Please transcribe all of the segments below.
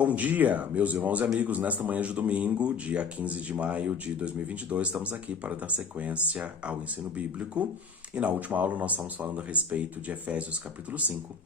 Bom dia, meus irmãos e amigos. Nesta manhã de domingo, dia 15 de maio de 2022, estamos aqui para dar sequência ao ensino bíblico. E na última aula nós estamos falando a respeito de Efésios capítulo 5,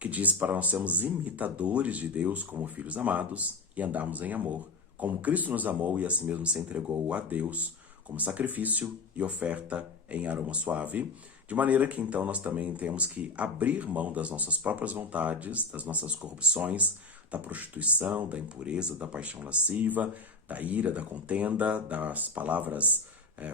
que diz para nós sermos imitadores de Deus como filhos amados e andarmos em amor, como Cristo nos amou e assim mesmo se entregou a Deus como sacrifício e oferta em aroma suave, de maneira que então nós também temos que abrir mão das nossas próprias vontades, das nossas corrupções, da prostituição, da impureza, da paixão lasciva, da ira, da contenda, das palavras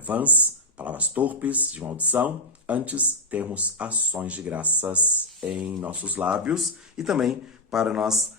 vãs, palavras torpes, de maldição. Antes, termos ações de graças em nossos lábios e também para nós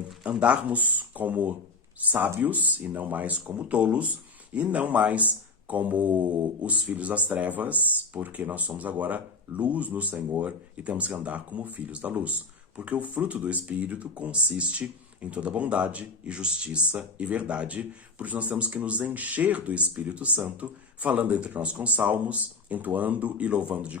andarmos como sábios e não mais como tolos e não mais como os filhos das trevas, porque nós somos agora luz no Senhor e temos que andar como filhos da luz. Porque o fruto do Espírito consiste em toda bondade e justiça e verdade, por isso nós temos que nos encher do Espírito Santo, falando entre nós com salmos, entoando e louvando de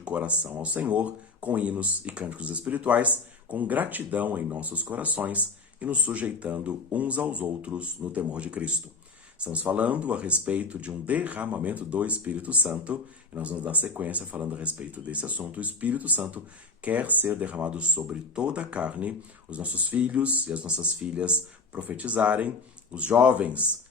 coração ao Senhor, com hinos e cânticos espirituais, com gratidão em nossos corações e nos sujeitando uns aos outros no temor de Cristo. Estamos falando a respeito de um derramamento do Espírito Santo e nós vamos dar sequência falando a respeito desse assunto. O Espírito Santo quer ser derramado sobre toda a carne, os nossos filhos e as nossas filhas profetizarem, os jovens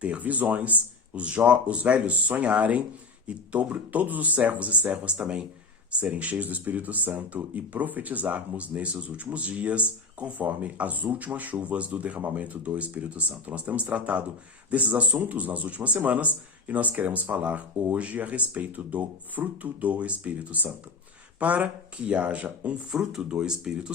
ter visões, os velhos sonharem e todos os servos e servas também serem cheios do Espírito Santo e profetizarmos nesses últimos dias, conforme as últimas chuvas do derramamento do Espírito Santo. Nós temos tratado desses assuntos nas últimas semanas e nós queremos falar hoje a respeito do fruto do Espírito Santo. Para que haja um fruto do Espírito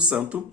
Santo,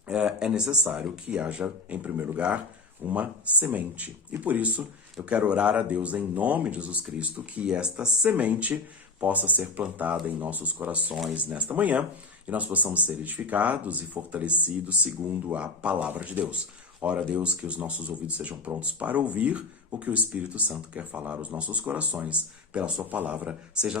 é necessário que haja, em primeiro lugar, uma semente. E por isso, eu quero orar a Deus em nome de Jesus Cristo, que esta semente possa ser plantada em nossos corações nesta manhã e nós possamos ser edificados e fortalecidos segundo a palavra de Deus. Ora, Deus, que os nossos ouvidos sejam prontos para ouvir o que o Espírito Santo quer falar aos nossos corações pela sua palavra. Seja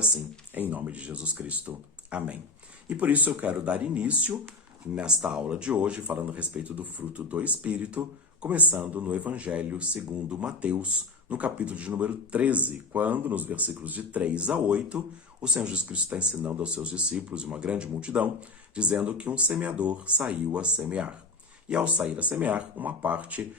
assim, em nome de Jesus Cristo. Amém. E por isso eu quero dar início nesta aula de hoje, falando a respeito do fruto do Espírito, começando no Evangelho segundo Mateus, no capítulo de número 13, quando, nos versículos de 3 a 8, o Senhor Jesus Cristo está ensinando aos seus discípulos e uma grande multidão, dizendo que um semeador saiu a semear. E ao sair a semear, uma parte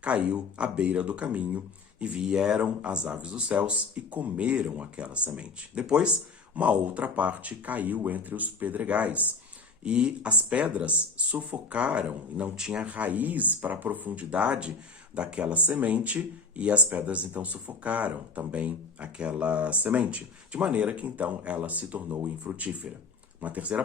caiu à beira do caminho, e vieram as aves dos céus e comeram aquela semente. Depois, uma outra parte caiu entre os pedregais, e as pedras sufocaram, e não tinha raiz para a profundidade daquela semente, e as pedras então sufocaram também aquela semente, de maneira que então ela se tornou infrutífera. Uma terceira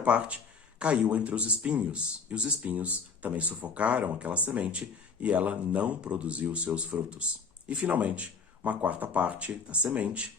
parte caiu entre os espinhos, e os espinhos também sufocaram aquela semente, e ela não produziu seus frutos. E finalmente, uma quarta parte da semente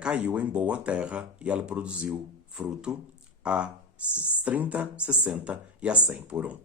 caiu em boa terra, e ela produziu fruto a 30, 60 e a 100 por um.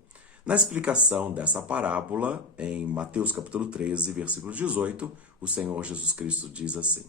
Na explicação dessa parábola, em Mateus capítulo 13, versículo 18, o Senhor Jesus Cristo diz assim: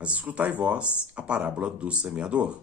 Mas escutai vós a parábola do semeador.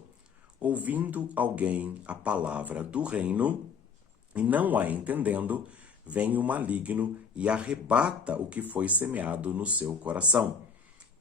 Ouvindo alguém a palavra do reino, e não a entendendo, vem o maligno e arrebata o que foi semeado no seu coração.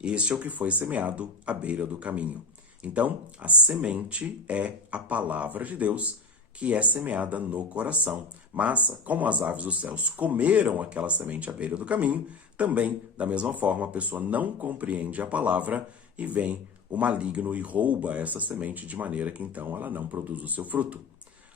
Este é o que foi semeado à beira do caminho. Então, a semente é a palavra de Deus, que é semeada no coração. Mas, como as aves dos céus comeram aquela semente à beira do caminho, também, da mesma forma, a pessoa não compreende a palavra e vem o maligno e rouba essa semente de maneira que, então, ela não produz o seu fruto.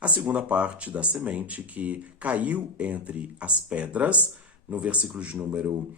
A segunda parte da semente, que caiu entre as pedras, no versículo de número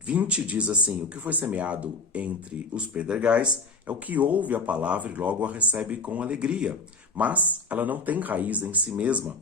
20, diz assim: o que foi semeado entre os pedregais é o que ouve a palavra e logo a recebe com alegria, mas ela não tem raiz em si mesma.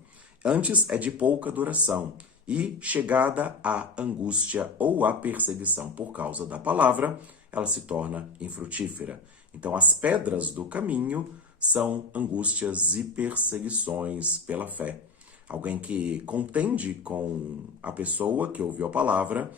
Antes é de pouca duração e, chegada à angústia ou à perseguição por causa da palavra, ela se torna infrutífera. Então, as pedras do caminho são angústias e perseguições pela fé. Alguém que contende com a pessoa que ouviu a palavra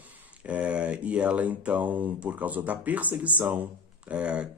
e ela, então, por causa da perseguição,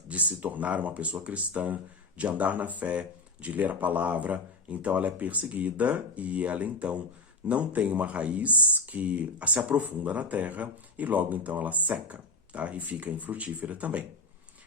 de se tornar uma pessoa cristã, de andar na fé, de ler a palavra, então ela é perseguida e ela então não tem uma raiz que se aprofunda na terra e logo então ela seca, tá? E fica infrutífera também.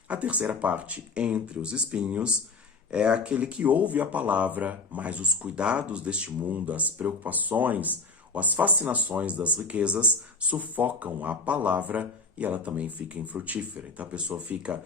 A terceira parte, entre os espinhos, é aquele que ouve a palavra, mas os cuidados deste mundo, as preocupações ou as fascinações das riquezas sufocam a palavra e ela também fica infrutífera. Então a pessoa fica,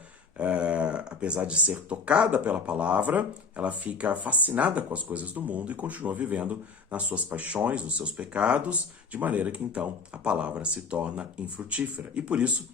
apesar de ser tocada pela palavra, ela fica fascinada com as coisas do mundo e continua vivendo nas suas paixões, nos seus pecados, de maneira que então a palavra se torna infrutífera. E por isso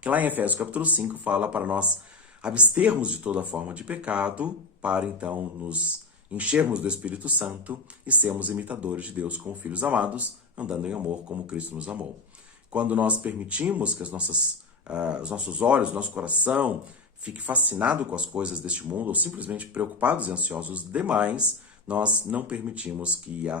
que lá em Efésios capítulo 5 fala para nós abstermos de toda forma de pecado, para então nos enchermos do Espírito Santo e sermos imitadores de Deus como filhos amados, andando em amor como Cristo nos amou. Quando nós permitimos que os nossos olhos, nosso coração fique fascinado com as coisas deste mundo ou simplesmente preocupados e ansiosos demais, nós não permitimos que a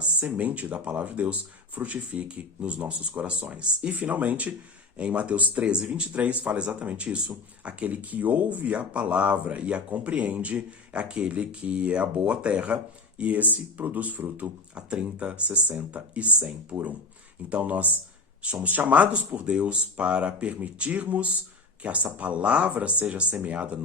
semente da palavra de Deus frutifique nos nossos corações. E, finalmente, em Mateus 13, 23, fala exatamente isso. Aquele que ouve a palavra e a compreende é aquele que é a boa terra, e esse produz fruto a 30, 60 e 100 por um. Então, nós somos chamados por Deus para permitirmos que essa palavra seja semeada no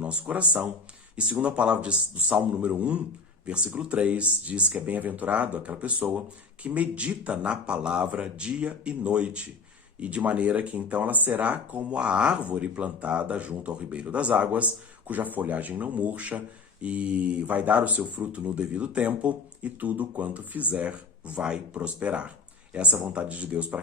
nosso coração. E segundo a palavra do Salmo número 1, versículo 3, diz que é bem-aventurado aquela pessoa que medita na palavra dia e noite. E de maneira que então ela será como a árvore plantada junto ao ribeiro das águas, cuja folhagem não murcha e vai dar o seu fruto no devido tempo, e tudo quanto fizer vai prosperar. Essa é a vontade de Deus para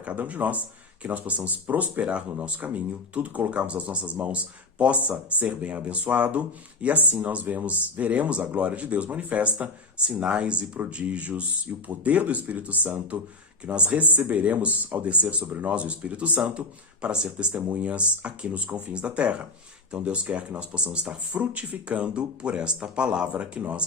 cada um de nós, que nós possamos prosperar no nosso caminho, tudo que colocarmos nas nossas mãos possa ser bem abençoado, e assim nós veremos a glória de Deus manifesta, sinais e prodígios e o poder do Espírito Santo que nós receberemos ao descer sobre nós o Espírito Santo para ser testemunhas aqui nos confins da terra. Então Deus quer que nós possamos estar frutificando por esta palavra que nós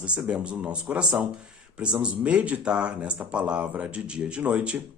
recebemos no nosso coração. Precisamos meditar nesta palavra de dia e de noite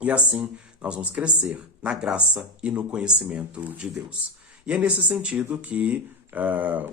e assim nós vamos crescer na graça e no conhecimento de Deus. E é nesse sentido que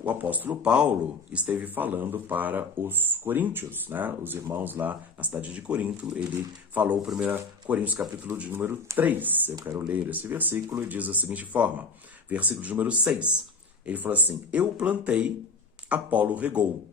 o apóstolo Paulo esteve falando para os coríntios, né? Os irmãos lá na cidade de Corinto. Ele falou 1 Coríntios capítulo de número 3. Eu quero ler esse versículo e diz da seguinte forma, versículo de número 6. Ele falou assim, eu plantei, Apolo regou,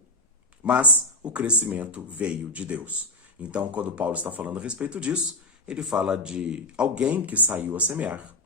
mas o crescimento veio de Deus. Então, quando Paulo está falando a respeito disso, ele fala de alguém que saiu a semear.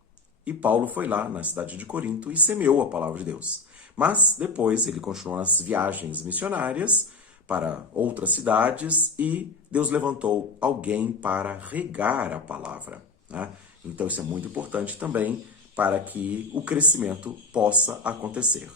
E Paulo foi lá na cidade de Corinto e semeou a palavra de Deus. Mas depois ele continuou nas viagens missionárias para outras cidades e Deus levantou alguém para regar a palavra, né? Então isso é muito importante também para que o crescimento possa acontecer.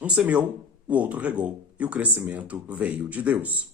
Um semeou, o outro regou e o crescimento veio de Deus.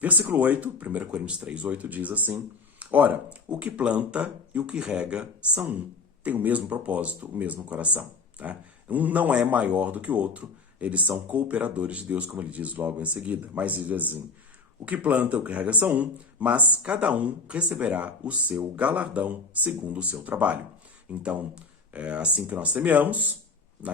Versículo 8, 1 Coríntios 3, 8 diz assim, ora, o que planta e o que rega são um. Tem o mesmo propósito, o mesmo coração. Tá? Um não é maior do que o outro, eles são cooperadores de Deus, como ele diz logo em seguida. Mas ele diz assim, o que planta, o que rega são um, mas cada um receberá o seu galardão segundo o seu trabalho. Então, é assim que nós semeamos, na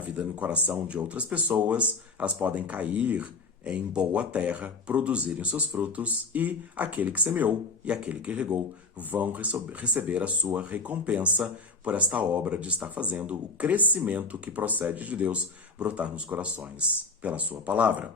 vida e no coração de outras pessoas, elas podem cair em boa terra, produzirem seus frutos, e aquele que semeou e aquele que regou vão receber a sua recompensa por esta obra de estar fazendo o crescimento que procede de Deus brotar nos corações pela sua palavra.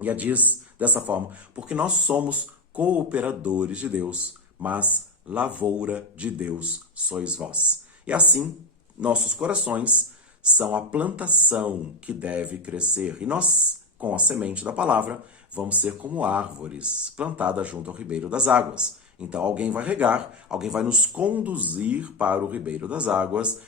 E a diz dessa forma, porque nós somos cooperadores de Deus, mas lavoura de Deus sois vós. E assim, nossos corações são a plantação que deve crescer, e nós, com a semente da palavra, vamos ser como árvores plantadas junto ao ribeiro das águas. Então alguém vai regar, alguém vai nos conduzir para o ribeiro das águas,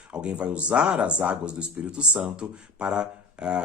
alguém vai usar as águas do Espírito Santo para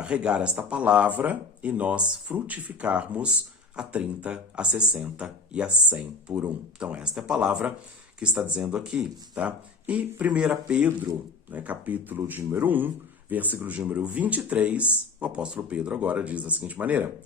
regar esta palavra e nós frutificarmos a 30, a 60 e a 100 por um. Então esta é a palavra que está dizendo aqui, tá? E 1 Pedro, né, capítulo de número 1, versículo de número 23, o apóstolo Pedro agora diz da seguinte maneira,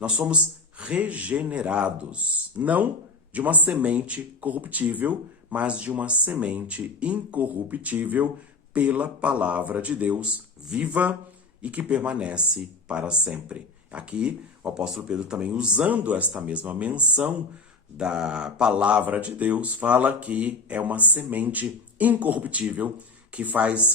nós somos regenerados, não de uma semente corruptível, mas de uma semente incorruptível pela palavra de Deus viva e que permanece para sempre. Aqui, o apóstolo Pedro também usando esta mesma menção da palavra de Deus fala que é uma semente incorruptível que faz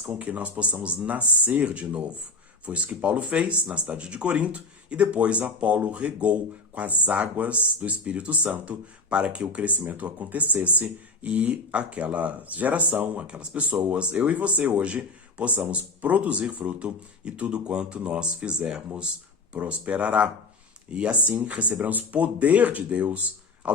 com que nós possamos nascer de novo. Foi isso que Paulo fez na cidade de Corinto e depois Apolo regou com as águas do Espírito Santo para que o crescimento acontecesse e aquela geração, aquelas pessoas, eu e você hoje, possamos produzir fruto e tudo quanto nós fizermos prosperará. E assim receberemos poder de Deus ao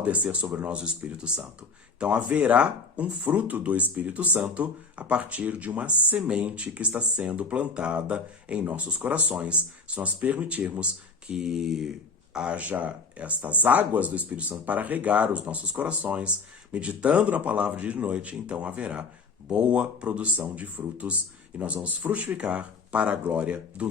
descer sobre nós o Espírito Santo. Então haverá um fruto do Espírito Santo a partir de uma semente que está sendo plantada em nossos corações, se nós permitirmos que haja estas águas do Espírito Santo para regar os nossos corações, meditando na palavra de noite, então haverá boa produção de frutos e nós vamos frutificar para a glória do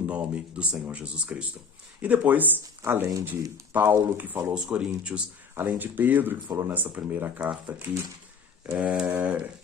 nome do Senhor Jesus Cristo. E depois, além de Paulo, que falou aos Coríntios, além de Pedro, que falou nessa primeira carta aqui,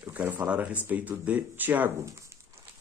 eu quero falar a respeito de Tiago.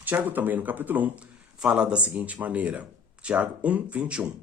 Tiago também, no capítulo 1, fala da seguinte maneira, Tiago 1, 21.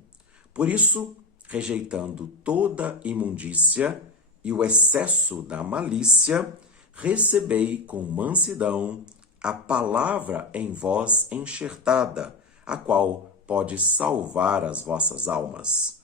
Por isso, rejeitando toda imundícia e o excesso da malícia, recebei com mansidão a palavra em vós enxertada, a qual pode salvar as vossas almas.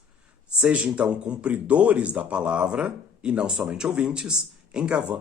Seja então cumpridores da palavra, e não somente ouvintes,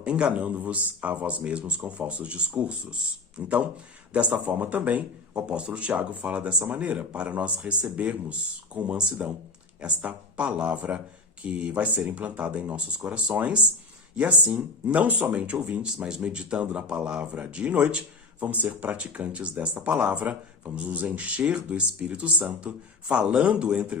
enganando-vos a vós mesmos com falsos discursos. Então, desta forma também, o apóstolo Tiago fala dessa maneira, para nós recebermos com mansidão esta palavra que vai ser implantada em nossos corações, e assim, não somente ouvintes, mas meditando na palavra dia e noite, vamos ser praticantes desta palavra, vamos nos encher do Espírito Santo, falando entre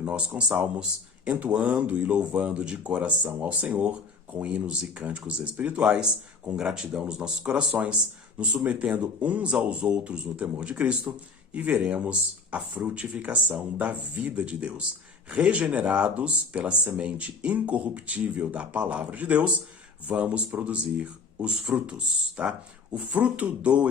nós com salmos, entoando e louvando de coração ao Senhor, com hinos e cânticos espirituais, com gratidão nos nossos corações, nos submetendo uns aos outros no temor de Cristo, e veremos a frutificação da vida de Deus. Regenerados pela semente incorruptível da palavra de Deus, vamos produzir os frutos, tá? O fruto do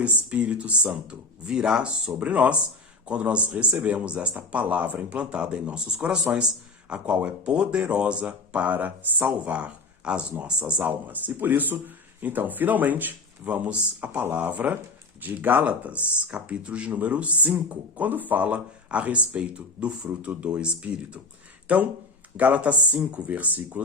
Espírito Santo virá sobre nós quando nós recebemos esta palavra implantada em nossos corações, a qual é poderosa para salvar as nossas almas. E por isso, então, finalmente, vamos à palavra de Gálatas, capítulo de número 5, quando fala a respeito do fruto do Espírito. Então, Gálatas 5, versículo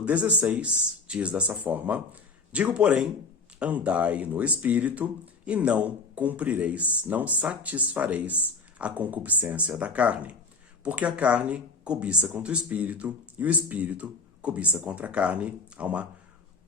16, diz dessa forma: digo, porém, andai no Espírito e não cumprireis, não satisfareis a concupiscência da carne. Porque a carne cobiça contra o Espírito e o Espírito cobiça contra a carne. Há uma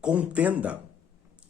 contenda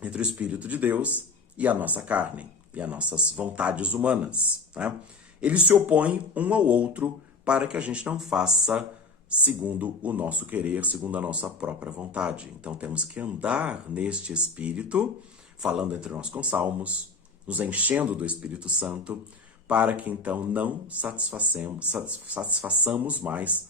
entre o Espírito de Deus e a nossa carne e as nossas vontades humanas, né? Eles se opõem um ao outro para que a gente não faça segundo o nosso querer, segundo a nossa própria vontade. Então temos que andar neste Espírito, falando entre nós com salmos, nos enchendo do Espírito Santo, para que então não satisfaçamos mais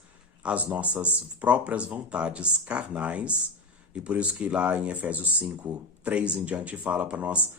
as nossas próprias vontades carnais. E por isso que lá em Efésios 5, 3 em diante fala para nós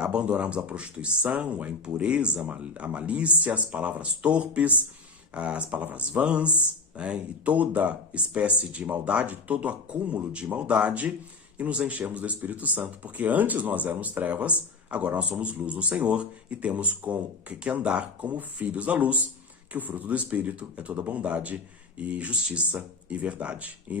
abandonarmos a prostituição, a impureza, a malícia, as palavras torpes, as palavras vãs, né, e toda espécie de maldade, todo acúmulo de maldade, e nos enchermos do Espírito Santo, porque antes nós éramos trevas, agora nós somos luz no Senhor e temos que andar como filhos da luz, que o fruto do Espírito é toda bondade e justiça e verdade. E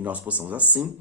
nós possamos assim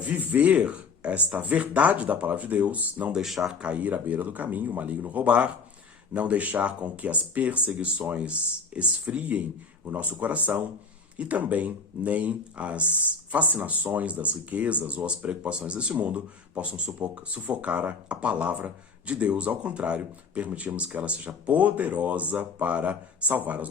viver esta verdade da palavra de Deus, não deixar cair à beira do caminho, o maligno roubar, não deixar com que as perseguições esfriem o nosso coração e também nem as fascinações das riquezas ou as preocupações desse mundo possam sufocar a palavra de Deus. Ao contrário, permitimos que ela seja poderosa para salvar as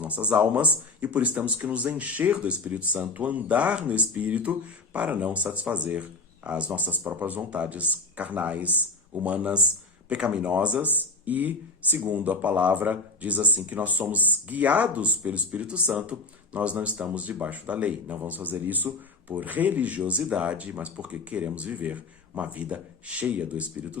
nossas almas e por isso temos que nos encher do Espírito Santo, andar no Espírito para não satisfazer as nossas próprias vontades carnais, humanas, pecaminosas e, segundo a palavra, diz assim que nós somos guiados pelo Espírito Santo, nós não estamos debaixo da lei. Não vamos fazer isso por religiosidade, mas porque queremos viver uma vida cheia do Espírito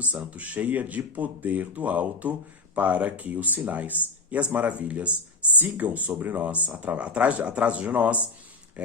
Santo, cheia de poder do alto, para que os sinais e as maravilhas sigam sobre nós, atrás de nós,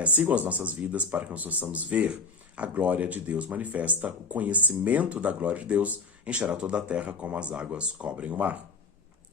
sigam as nossas vidas, para que nós possamos ver a glória de Deus manifesta, o conhecimento da glória de Deus encherá toda a terra como as águas cobrem o mar.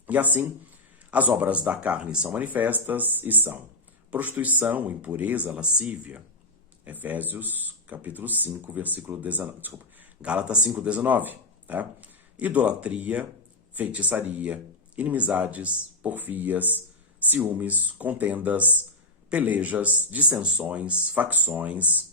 E assim, as obras da carne são manifestas e são prostituição, impureza, lascívia. Efésios, capítulo 5, versículo 19. Desculpa, Gálatas 5:19. Tá? Idolatria, feitiçaria, inimizades, porfias, ciúmes, contendas, pelejas, dissensões, facções,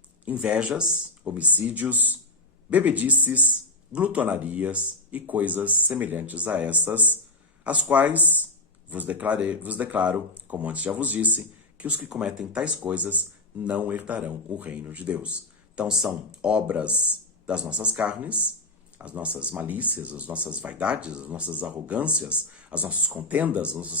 invejas, homicídios, bebedices, glutonarias e coisas semelhantes a essas, as quais vos declaro, como antes já vos disse, que os que cometem tais coisas não herdarão o reino de Deus. Então são obras das nossas carnes, as nossas malícias, as nossas vaidades, as nossas arrogâncias, as nossas contendas, os nossos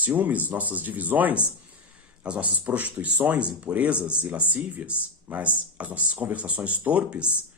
ciúmes, nossas divisões, as nossas prostituições, impurezas e lascívias, mas as nossas conversações torpes.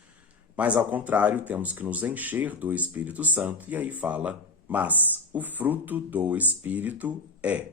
Mas, ao contrário, temos que nos encher do Espírito Santo. E aí fala, mas o fruto do Espírito é,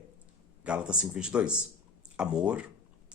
Gálatas 5:22, amor,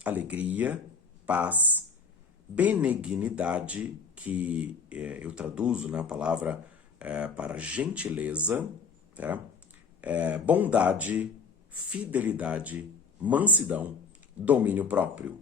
alegria, paz, benignidade, que eu traduzo a palavra para gentileza, tá? Bondade, fidelidade, mansidão, domínio próprio.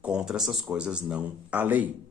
Contra essas coisas não há lei.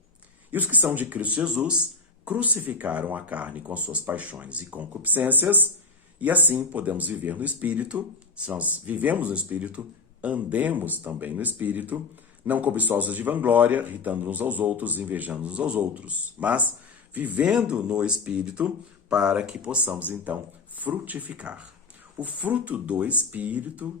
E os que são de Cristo Jesus crucificaram a carne com as suas paixões e concupiscências, e assim podemos viver no Espírito. Se nós vivemos no Espírito, andemos também no Espírito, não cobiçosos de vanglória, irritando-nos aos outros, invejando-nos aos outros, mas vivendo no Espírito para que possamos, então, frutificar. O fruto do Espírito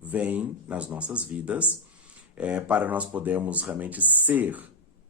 vem nas nossas vidas para nós podermos realmente ser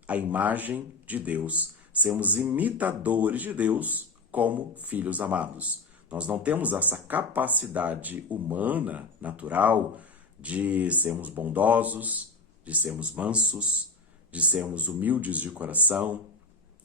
a imagem de Deus, sermos imitadores de Deus como filhos amados. Nós não temos essa capacidade humana, natural, de sermos bondosos, de sermos mansos, de sermos humildes de coração,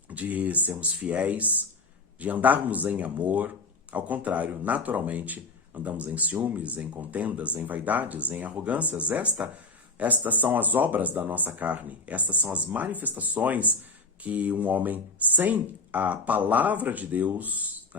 de sermos fiéis, de andarmos em amor. Ao contrário, naturalmente, andamos em ciúmes, em contendas, em vaidades, em arrogâncias. Estas são as obras da nossa carne. Estas são as manifestações que um homem sem a palavra de Deus,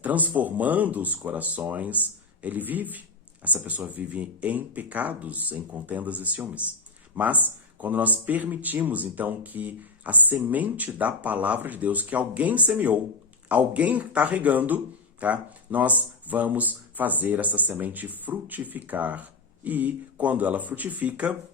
transformando os corações, ele vive. Essa pessoa vive em pecados, em contendas e ciúmes. Mas, quando nós permitimos, então, que a semente da palavra de Deus, que alguém semeou, alguém está regando, tá? Nós vamos fazer essa semente frutificar. E, quando ela frutifica,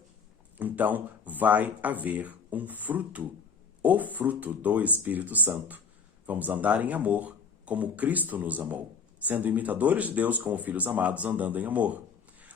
então vai haver um fruto, o fruto do Espírito Santo. Vamos andar em amor, como Cristo nos amou, sendo imitadores de Deus como filhos amados, andando em amor.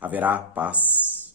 Haverá paz.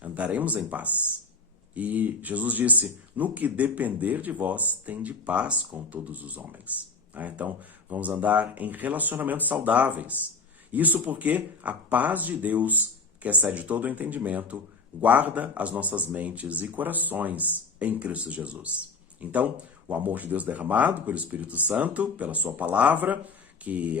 Andaremos em paz. E Jesus disse, no que depender de vós, tende paz com todos os homens. Então, vamos andar em relacionamentos saudáveis. Isso porque a paz de Deus, que excede todo o entendimento, guarda as nossas mentes e corações em Cristo Jesus. Então, o amor de Deus derramado pelo Espírito Santo, pela sua palavra, que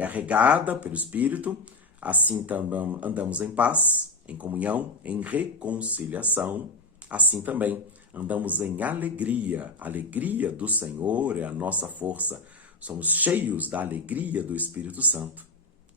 é regada pelo Espírito, assim também andamos em paz, em comunhão, em reconciliação, assim também andamos em alegria. A alegria do Senhor é a nossa força. Somos cheios da alegria do Espírito Santo.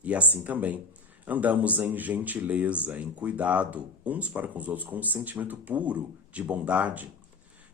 E assim também andamos em gentileza, em cuidado uns para com os outros, com um sentimento puro de bondade,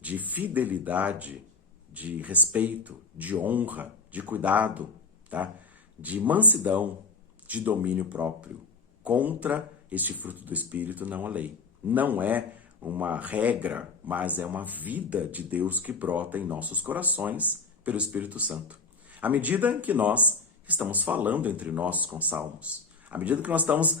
de fidelidade, de respeito, de honra, de cuidado, tá? De mansidão, de domínio próprio. Contra este fruto do Espírito não há lei. Não é uma regra, mas é uma vida de Deus que brota em nossos corações pelo Espírito Santo. À medida que nós estamos falando entre nós com salmos, à medida que nós estamos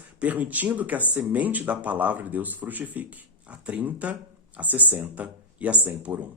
permitindo que a semente da palavra de Deus frutifique, a 30, a 60 e a 100 por um.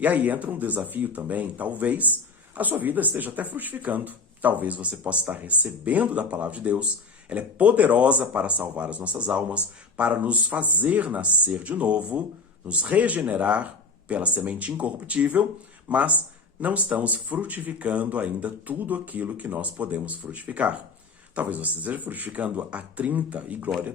E aí entra um desafio também, talvez a sua vida esteja até frutificando. Talvez você possa estar recebendo da palavra de Deus. Ela é poderosa para salvar as nossas almas, para nos fazer nascer de novo, nos regenerar pela semente incorruptível, mas não estamos frutificando ainda tudo aquilo que nós podemos frutificar. Talvez você esteja frutificando a 30 e glória a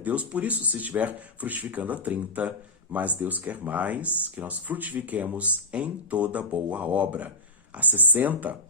Deus, por isso, se estiver frutificando a 30, mas Deus quer mais que nós frutifiquemos em toda boa obra, a 60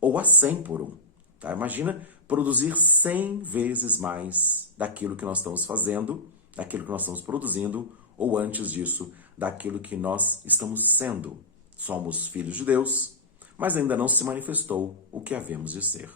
ou a 100 por um. Tá? Imagina produzir 100 vezes mais daquilo que nós estamos fazendo, daquilo que nós estamos produzindo, ou antes disso, daquilo que nós estamos sendo. Somos filhos de Deus, mas ainda não se manifestou o que havemos de ser.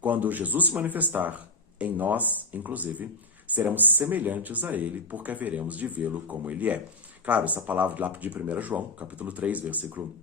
Quando Jesus se manifestar em nós, inclusive, seremos semelhantes a Ele, porque haveremos de vê-lo como Ele é. Claro, essa palavra lá de 1 João, capítulo 3, versículo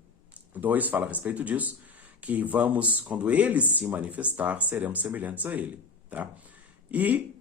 2, fala a respeito disso, que quando Ele se manifestar, seremos semelhantes a Ele. Tá? E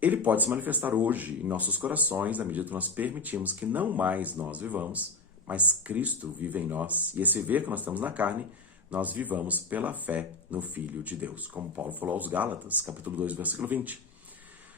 Ele pode se manifestar hoje em nossos corações, à medida que nós permitimos que não mais nós vivamos, mas Cristo vive em nós. E esse viver que nós temos na carne, nós vivamos pela fé no Filho de Deus. Como Paulo falou aos Gálatas, capítulo 2, versículo 20.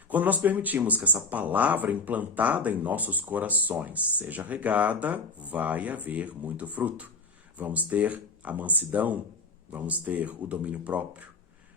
Quando nós permitimos que essa palavra implantada em nossos corações seja regada, vai haver muito fruto. Vamos ter a mansidão, vamos ter o domínio próprio.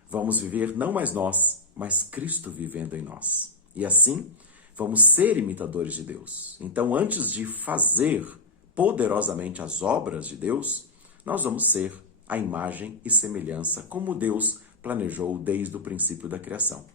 Vamos viver não mais nós, mas Cristo vivendo em nós. E assim, vamos ser imitadores de Deus. Então, antes de fazer poderosamente as obras de Deus, nós vamos ser a imagem e semelhança como Deus planejou desde o princípio da criação.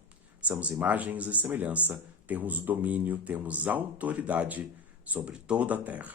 Somos imagens e semelhança, temos domínio, temos autoridade sobre toda a terra,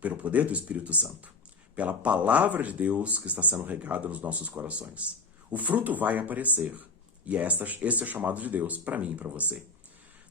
pelo poder do Espírito Santo, pela palavra de Deus que está sendo regada nos nossos corações. O fruto vai aparecer, e esse é o chamado de Deus para mim e para você.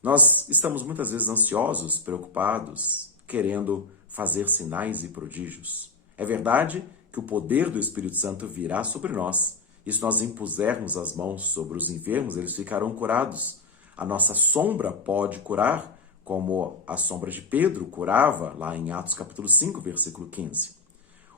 Nós estamos muitas vezes ansiosos, preocupados, querendo fazer sinais e prodígios. É verdade que o poder do Espírito Santo virá sobre nós, e se nós impusermos as mãos sobre os enfermos, eles ficarão curados. A nossa sombra pode curar, como a sombra de Pedro curava, lá em Atos capítulo 5, versículo 15.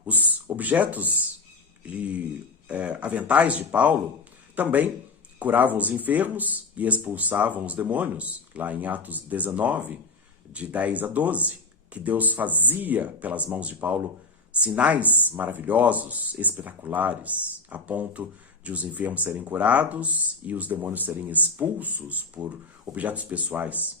Os objetos e aventais de Paulo também curavam os enfermos e expulsavam os demônios, lá em Atos 19, de 10 a 12, que Deus fazia pelas mãos de Paulo sinais maravilhosos, espetaculares, a ponto de os enfermos serem curados e os demônios serem expulsos por objetos pessoais.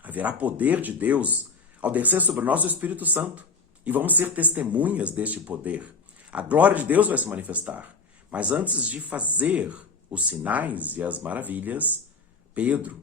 Haverá poder de Deus ao descer sobre nós o Espírito Santo e vamos ser testemunhas deste poder. A glória de Deus vai se manifestar, mas antes de fazer os sinais e as maravilhas, Pedro,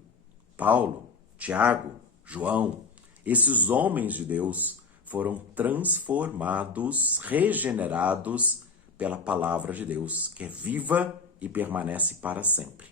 Paulo, Tiago, João, esses homens de Deus foram transformados, regenerados pela palavra de Deus, que é viva e permanece para sempre.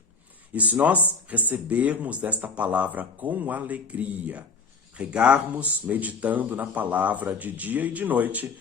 E se nós recebermos desta palavra com alegria, regarmos meditando na palavra de dia e de noite,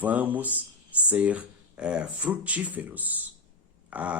vamos ser frutíferos.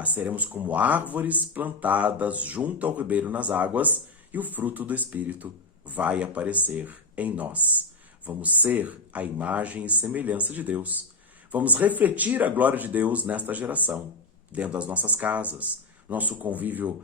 Seremos como árvores plantadas junto ao ribeiro nas águas e o fruto do Espírito vai aparecer em nós. Vamos ser a imagem e semelhança de Deus. Vamos refletir a glória de Deus nesta geração, dentro das nossas casas, nosso convívio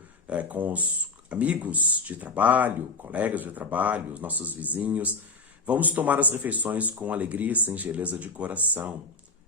com os amigos de trabalho, colegas de trabalho, os nossos vizinhos. Vamos tomar as refeições com alegria e singeleza de coração.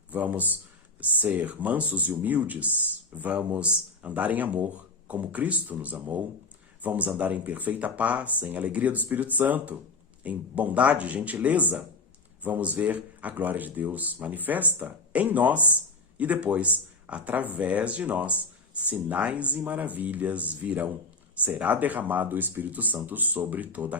Vamos ser mansos e humildes. Vamos andar em amor, como Cristo nos amou. Vamos andar em perfeita paz, em alegria do Espírito Santo, em bondade e gentileza. Vamos ver a glória de Deus manifesta em nós e depois, através de nós, sinais e maravilhas virão. Será derramado o Espírito Santo sobre toda a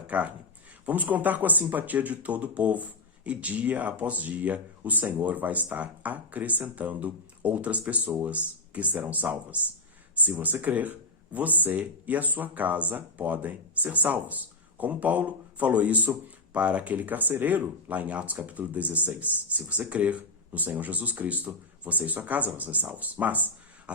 carne. Vamos contar com a simpatia de todo o povo e dia após dia o Senhor vai estar acrescentando outras pessoas que serão salvas. Se você crer, você e a sua casa podem ser salvos. Como Paulo falou isso para aquele carcereiro, lá em Atos capítulo 16. Se você crer no Senhor Jesus Cristo, você e sua casa vão ser salvos. Mas a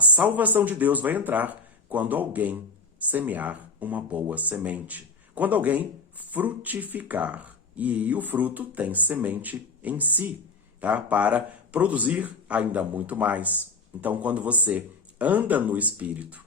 salvação de Deus vai entrar quando alguém semear uma boa semente. Quando alguém frutificar. E o fruto tem semente em si, tá? Para produzir ainda muito mais. Então, quando você anda no Espírito,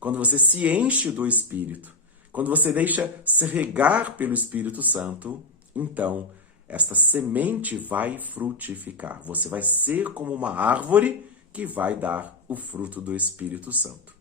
quando você se enche do Espírito, quando você deixa se regar pelo Espírito Santo, então esta semente vai frutificar. Você vai ser como uma árvore que vai dar o fruto do Espírito Santo.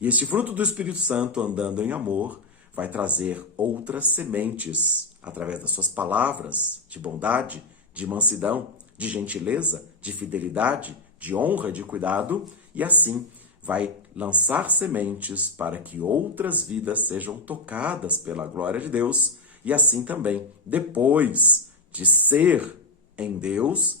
E este fruto do Espírito Santo, andando em amor, vai trazer outras sementes através das suas palavras de bondade, de mansidão, de gentileza, de fidelidade, de honra, de cuidado, e assim vai lançar sementes para que outras vidas sejam tocadas pela glória de Deus, e assim também, depois de ser em Deus,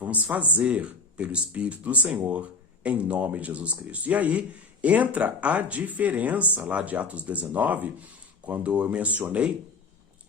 vamos fazer pelo Espírito do Senhor, em nome de Jesus Cristo. E aí entra a diferença lá de Atos 19, quando eu mencionei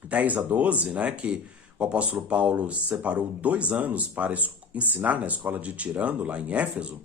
10 a 12, né, que o apóstolo Paulo separou 2 anos para ensinar na escola de Tirano, lá em Éfeso,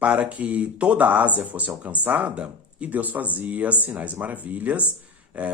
para que toda a Ásia fosse alcançada, e Deus fazia sinais e maravilhas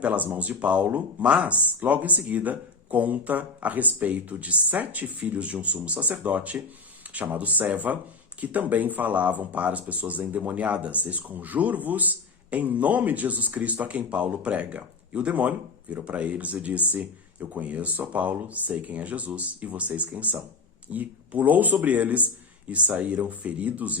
pelas mãos de Paulo, mas logo em seguida conta a respeito de 7 filhos de um sumo sacerdote, chamado Seva, que também falavam para as pessoas endemoniadas: esconjuro-vos em nome de Jesus Cristo a quem Paulo prega. E o demônio virou para eles e disse: eu conheço a Paulo, sei quem é Jesus e vocês quem são. E pulou sobre eles e saíram feridos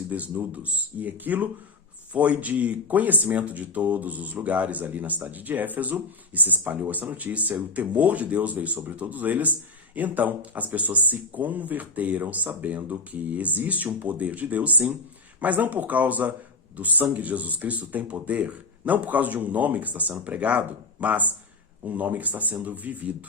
e desnudos. E aquilo foi de conhecimento de todos os lugares ali na cidade de Éfeso, e se espalhou essa notícia, e o temor de Deus veio sobre todos eles. Então as pessoas se converteram sabendo que existe um poder de Deus, sim, mas não por causa do sangue de Jesus Cristo tem poder, não por causa de um nome que está sendo pregado, mas um nome que está sendo vivido.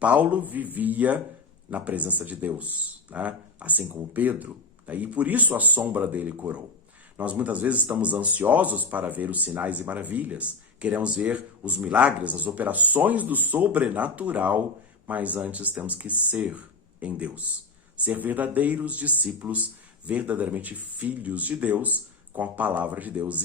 Paulo vivia na presença de Deus, né? Assim como Pedro, e por isso a sombra dele corou. Nós muitas vezes estamos ansiosos para ver os sinais e maravilhas, queremos ver os milagres, as operações do sobrenatural, mas antes temos que ser em Deus, ser verdadeiros discípulos, verdadeiramente filhos de Deus, com a palavra de Deus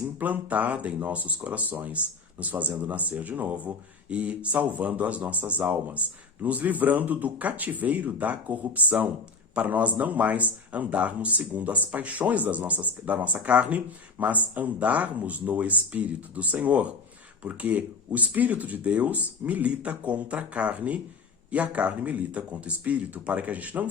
implantada em nossos corações, nos fazendo nascer de novo e salvando as nossas almas, nos livrando do cativeiro da corrupção, para nós não mais andarmos segundo as paixões da nossa carne, mas andarmos no Espírito do Senhor. Porque o Espírito de Deus milita contra a carne e a carne milita contra o Espírito, para que a gente não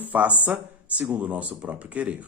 faça segundo o nosso próprio querer.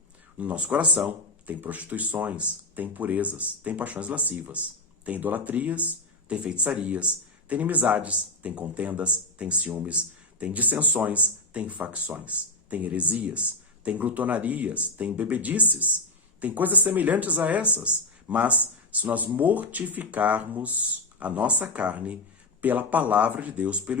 No nosso coração tem prostituições, tem impurezas, tem paixões lascivas, tem idolatrias, tem feitiçarias, tem inimizades, tem contendas, tem ciúmes, tem dissensões, tem facções. Tem heresias, tem glutonarias, tem bebedices, tem coisas semelhantes a essas. Mas se nós mortificarmos a nossa carne pela palavra de Deus, pelo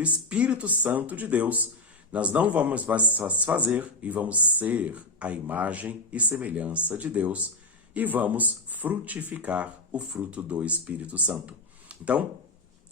Espírito Santo de Deus, nós não vamos mais satisfazer e vamos ser a imagem e semelhança de Deus e vamos frutificar o fruto do Espírito Santo. Então,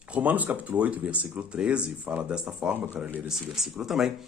Romanos capítulo 8, versículo 13, fala desta forma, eu quero ler esse versículo também.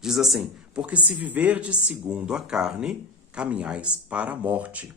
Diz assim: porque se viverdes segundo a carne, caminhais para a morte.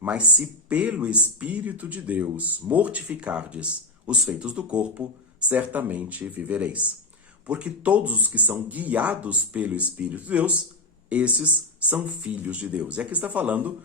Mas se pelo Espírito de Deus mortificardes os feitos do corpo, certamente vivereis. Porque todos os que são guiados pelo Espírito de Deus, esses são filhos de Deus. E aqui está falando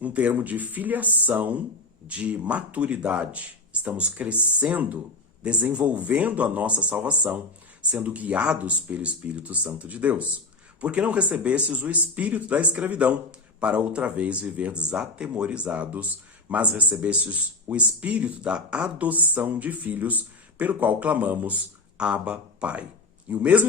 um termo de filiação, de maturidade. Estamos crescendo, desenvolvendo a nossa salvação, sendo guiados pelo Espírito Santo de Deus. Porque não recebestes o espírito da escravidão, para outra vez viverdes atemorizados, mas recebestes o espírito da adoção de filhos, pelo qual clamamos, Abba, Pai. E o mesmo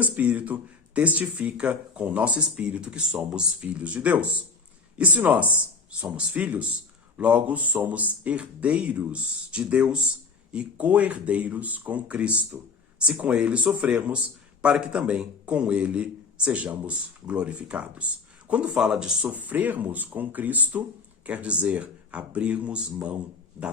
Espírito testifica com o nosso espírito que somos filhos de Deus. E se nós somos filhos, logo somos herdeiros de Deus e co-herdeiros com Cristo, se com ele sofrermos, para que também com ele sejamos glorificados. Quando fala de sofrermos com Cristo, quer dizer abrirmos mão da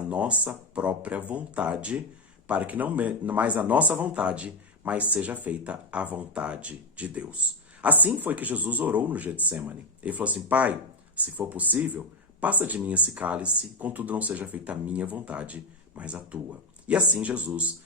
nossa própria vontade, para que não mais a nossa vontade, mas seja feita a vontade de Deus. Assim foi que Jesus orou no Getsêmani. Ele falou assim: Pai, se for possível, passa de mim esse cálice, contudo não seja feita a minha vontade, mas a tua. E assim Jesus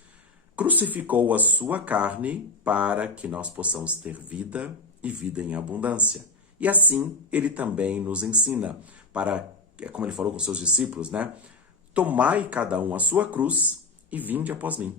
crucificou a sua carne para que nós possamos ter vida e vida em abundância. E assim ele também nos ensina para, como ele falou com seus discípulos, né? Tomai cada um a sua cruz e vinde após mim.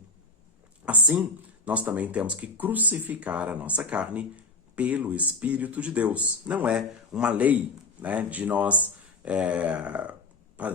Assim, nós também temos que crucificar a nossa carne pelo Espírito de Deus. Não é uma lei, né, de nós,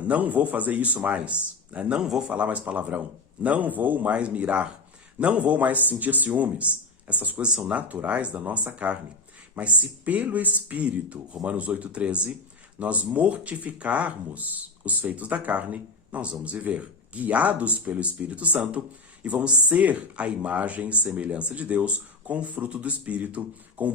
não vou fazer isso mais, né, não vou falar mais palavrão, não vou mais mirar, não vou mais sentir ciúmes. essas coisas são naturais da nossa carne. Mas se pelo Espírito, Romanos 8,13, nós mortificarmos os feitos da carne, nós vamos viver guiados pelo Espírito Santo e vamos ser a imagem e semelhança de Deus com o fruto do Espírito, com o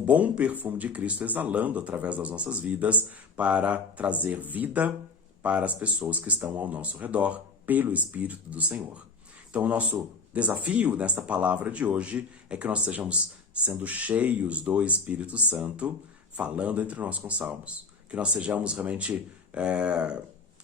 bom perfume de Cristo exalando através das nossas vidas para trazer vida para as pessoas que estão ao nosso redor pelo Espírito do Senhor. Então, o nosso desafio nesta palavra de hoje é que nós sejamos sendo cheios do Espírito Santo, falando entre nós com salmos. Que nós sejamos realmente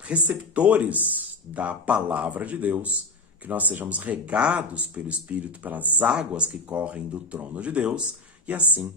receptores da palavra de Deus, que nós sejamos regados pelo Espírito, pelas águas que correm do trono de Deus, e assim,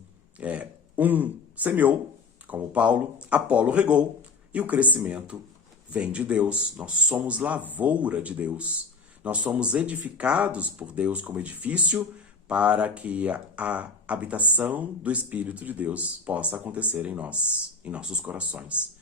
um semeou, como Paulo, Apolo regou, e o crescimento vem de Deus. Nós somos lavoura de Deus. Nós somos edificados por Deus como edifício para que a habitação do Espírito de Deus possa acontecer em nós, em nossos corações.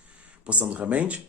Possamos realmente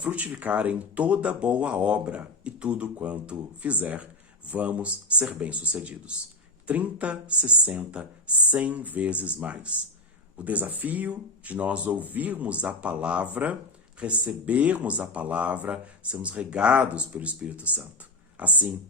frutificar em toda boa obra e tudo quanto fizer, vamos ser bem-sucedidos. 30, 60, 100 vezes mais. O desafio de nós ouvirmos a palavra, recebermos a palavra, sermos regados pelo Espírito Santo. Assim,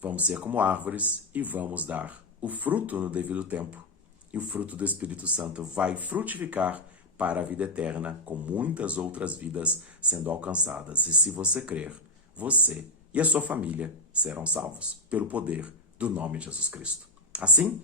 vamos ser como árvores e vamos dar o fruto no devido tempo. E o fruto do Espírito Santo vai frutificar para a vida eterna, com muitas outras vidas sendo alcançadas. E se você crer, você e a sua família serão salvos pelo poder do nome de Jesus Cristo. Assim,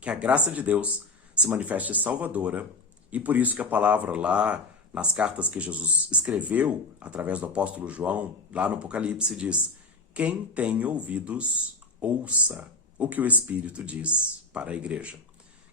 que a graça de Deus se manifeste salvadora, e por isso que a palavra lá nas cartas que Jesus escreveu através do apóstolo João, lá no Apocalipse, diz: quem tem ouvidos, ouça o que o Espírito diz para a igreja.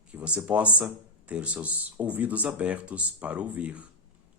Que você possa ter os seus ouvidos abertos para ouvir,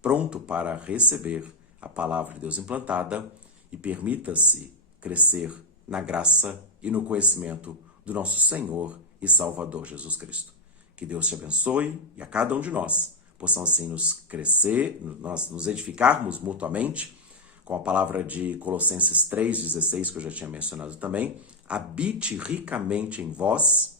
pronto para receber a palavra de Deus implantada, e permita-se crescer na graça e no conhecimento do nosso Senhor e Salvador Jesus Cristo. Que Deus te abençoe e a cada um de nós possamos assim nos crescer, nós nos edificarmos mutuamente, com a palavra de Colossenses 3,16, que eu já tinha mencionado também. Habite ricamente em vós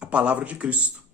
a palavra de Cristo.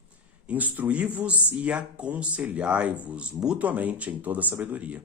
Instruí-vos e aconselhai-vos mutuamente em toda sabedoria.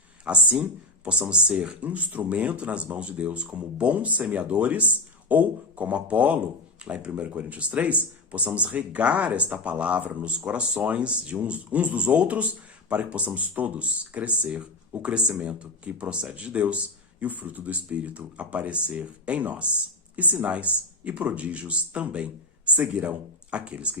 Assim, possamos ser instrumento nas mãos de Deus como bons semeadores, ou, como Apolo, lá em 1 Coríntios 3, possamos regar esta palavra nos corações de uns dos outros, para que possamos todos crescer, o crescimento que procede de Deus e o fruto do Espírito aparecer em nós. E sinais e prodígios também seguirão aqueles que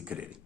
crerem.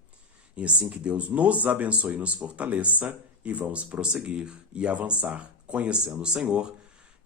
E assim que Deus nos abençoe e nos fortaleça, e vamos prosseguir e avançar conhecendo o Senhor,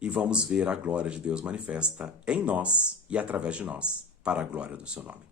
e vamos ver a glória de Deus manifesta em nós e através de nós, para a glória do seu nome.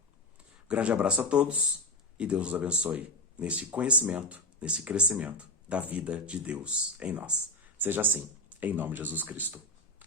Grande abraço a todos e Deus os abençoe neste conhecimento, nesse crescimento da vida de Deus em nós. Seja assim, em nome de Jesus Cristo.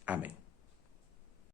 Amém.